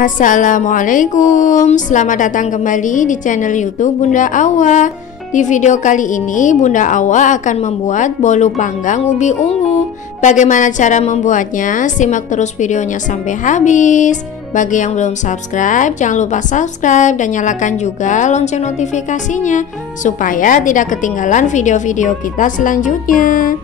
Assalamualaikum, selamat datang kembali di channel YouTube Bunda Awa. Di video kali ini Bunda Awa akan membuat bolu panggang ubi ungu. Bagaimana cara membuatnya? Simak terus videonya sampai habis. Bagi yang belum subscribe, jangan lupa subscribe dan nyalakan juga lonceng notifikasinya supaya tidak ketinggalan video-video kita selanjutnya.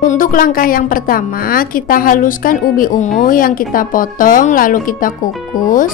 Untuk langkah yang pertama, kita haluskan ubi ungu yang kita potong lalu kita kukus.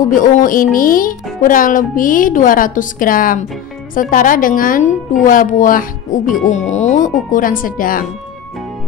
Ubi ungu ini kurang lebih 200 gram, setara dengan 2 buah ubi ungu ukuran sedang.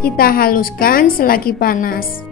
Kita haluskan selagi panas.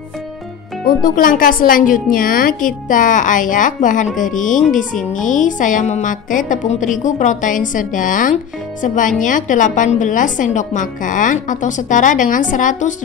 Untuk langkah selanjutnya, kita ayak bahan kering. Di sini saya memakai tepung terigu protein sedang sebanyak 18 sendok makan atau setara dengan 180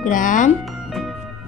gram.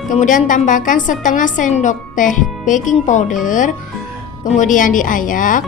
Kemudian tambahkan setengah sendok teh baking powder, kemudian diayak.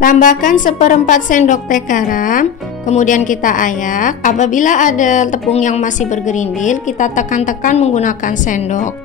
Tambahkan 1/4 sendok teh garam, kemudian kita ayak. Apabila ada tepung yang masih bergerindil, kita tekan-tekan menggunakan sendok.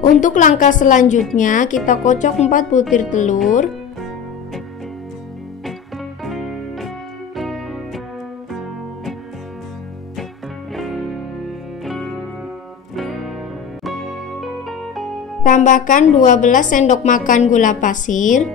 Untuk langkah selanjutnya, kita kocok 4 butir telur. Tambahkan 12 sendok makan gula pasir.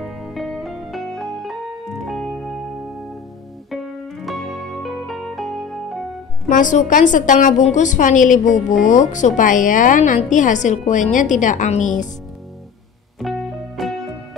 Masukkan setengah bungkus vanili bubuk supaya nanti hasil kuenya tidak amis.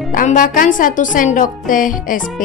Tambahkan 1 sendok teh SP.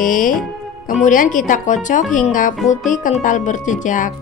Kemudian kita kocok hingga putih kental berjejak.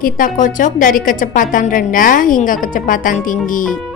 Kita kocok dari kecepatan rendah hingga kecepatan tinggi.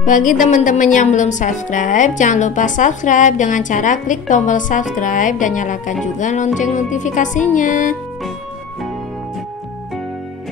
Bagi teman-teman yang belum subscribe, jangan lupa subscribe dengan cara klik tombol subscribe dan nyalakan juga lonceng notifikasinya.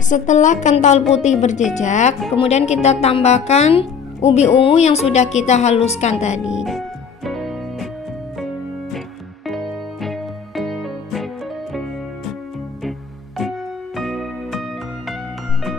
Setelah kental putih berjejak, kemudian kita tambahkan ubi ungu yang sudah kita haluskan tadi.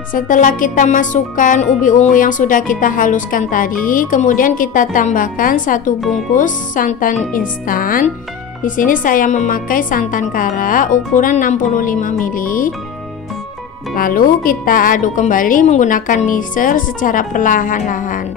Setelah kita masukkan ubi ungu yang sudah kita haluskan tadi, kemudian kita tambahkan 1 bungkus santan instan. Di sini saya memakai santan kara ukuran 65 ml. Lalu kita aduk kembali menggunakan mixer secara perlahan-lahan.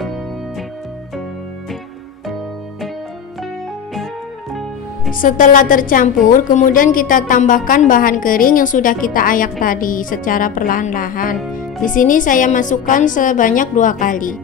Setelah tercampur, kemudian kita tambahkan bahan kering yang sudah kita ayak tadi secara perlahan-lahan. Di sini saya masukkan sebanyak 2 kali.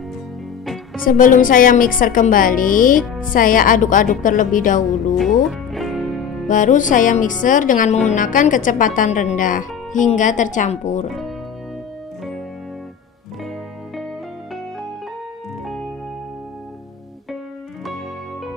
Sebelum saya mixer kembali, saya aduk-aduk terlebih dahulu. Baru saya mixer dengan menggunakan kecepatan rendah hingga tercampur.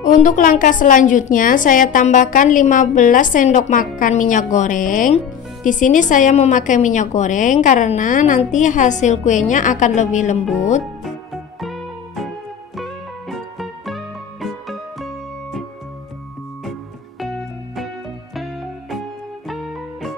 Untuk langkah selanjutnya, saya tambahkan 15 sendok makan minyak goreng. Di sini saya memakai minyak goreng karena nanti hasil kuenya akan lebih lembut.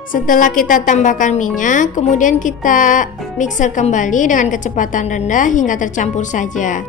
Setelah kita tambahkan minyak, kemudian kita mixer kembali dengan kecepatan rendah hingga tercampur saja.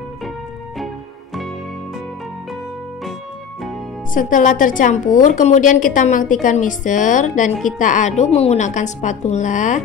Setelah tercampur, kemudian kita matikan mixer dan kita aduk menggunakan spatula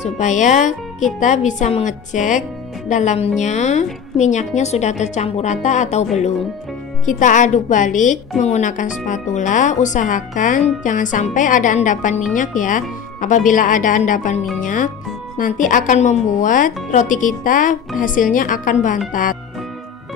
supaya kita bisa mengecek dalamnya minyaknya sudah tercampur rata atau belum. Kita aduk balik menggunakan spatula, usahakan jangan sampai ada endapan minyak ya. Apabila ada endapan minyak, nanti akan membuat roti kita hasilnya akan bantat.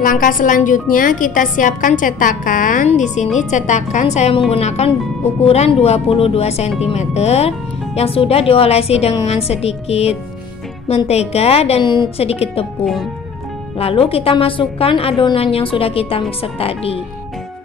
Langkah selanjutnya kita siapkan cetakan. Di sini cetakan saya menggunakan ukuran 22 cm yang sudah diolesi dengan sedikit mentega dan sedikit tepung. Lalu kita masukkan adonan yang sudah kita mixer tadi.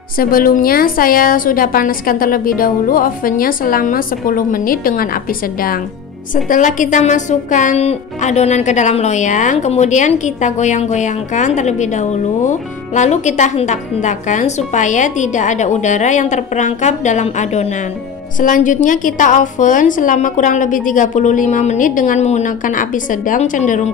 Sebelumnya saya sudah panaskan terlebih dahulu ovennya selama 10 menit dengan api sedang. Setelah kita masukkan adonan ke dalam loyang, kemudian kita goyang-goyangkan terlebih dahulu, lalu kita hentak-hentakan supaya tidak ada udara yang terperangkap dalam adonan. Selanjutnya kita oven selama kurang lebih 35 menit dengan menggunakan api sedang cenderung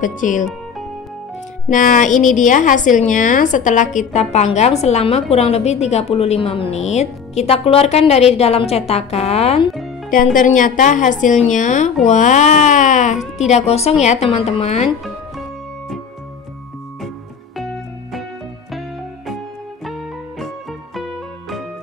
kecil. Nah, ini dia hasilnya setelah kita panggang selama kurang lebih 35 menit. Kita keluarkan dari dalam cetakan. Dan ternyata hasilnya, wah, tidak gosong ya teman-teman.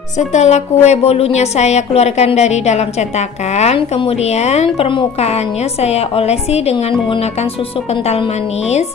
Setelah kue bolunya saya keluarkan dari dalam cetakan, kemudian permukaannya saya olesi dengan menggunakan susu kental manis,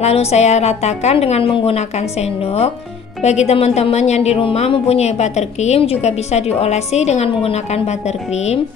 lalu saya ratakan dengan menggunakan sendok. Bagi teman-teman yang di rumah mempunyai buttercream juga bisa diolesi dengan menggunakan buttercream.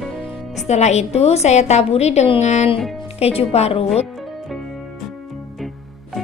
Setelah itu saya taburi dengan keju parut.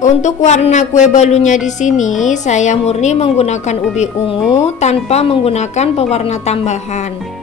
Untuk warna kue bolunya di sini saya murni menggunakan ubi ungu tanpa menggunakan pewarna tambahan.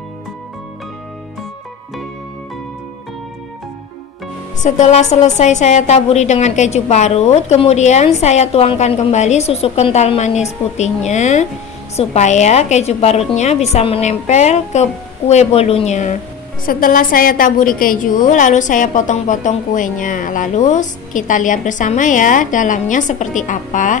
Setelah selesai saya taburi dengan keju parut, kemudian saya tuangkan kembali susu kental manis putihnya supaya keju parutnya bisa menempel ke kue bolunya. Setelah saya taburi keju, lalu saya potong-potong kuenya. Lalu kita lihat bersama ya dalamnya seperti apa.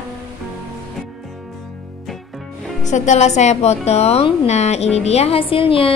Setelah saya potong, nah ini dia hasilnya.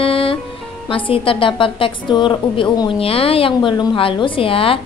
Masih terdapat tekstur ubi ungunya yang belum halus ya.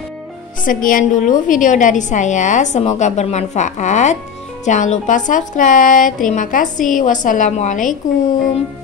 Sekian dulu video dari saya, semoga bermanfaat. Jangan lupa subscribe. Terima kasih. Wassalamualaikum.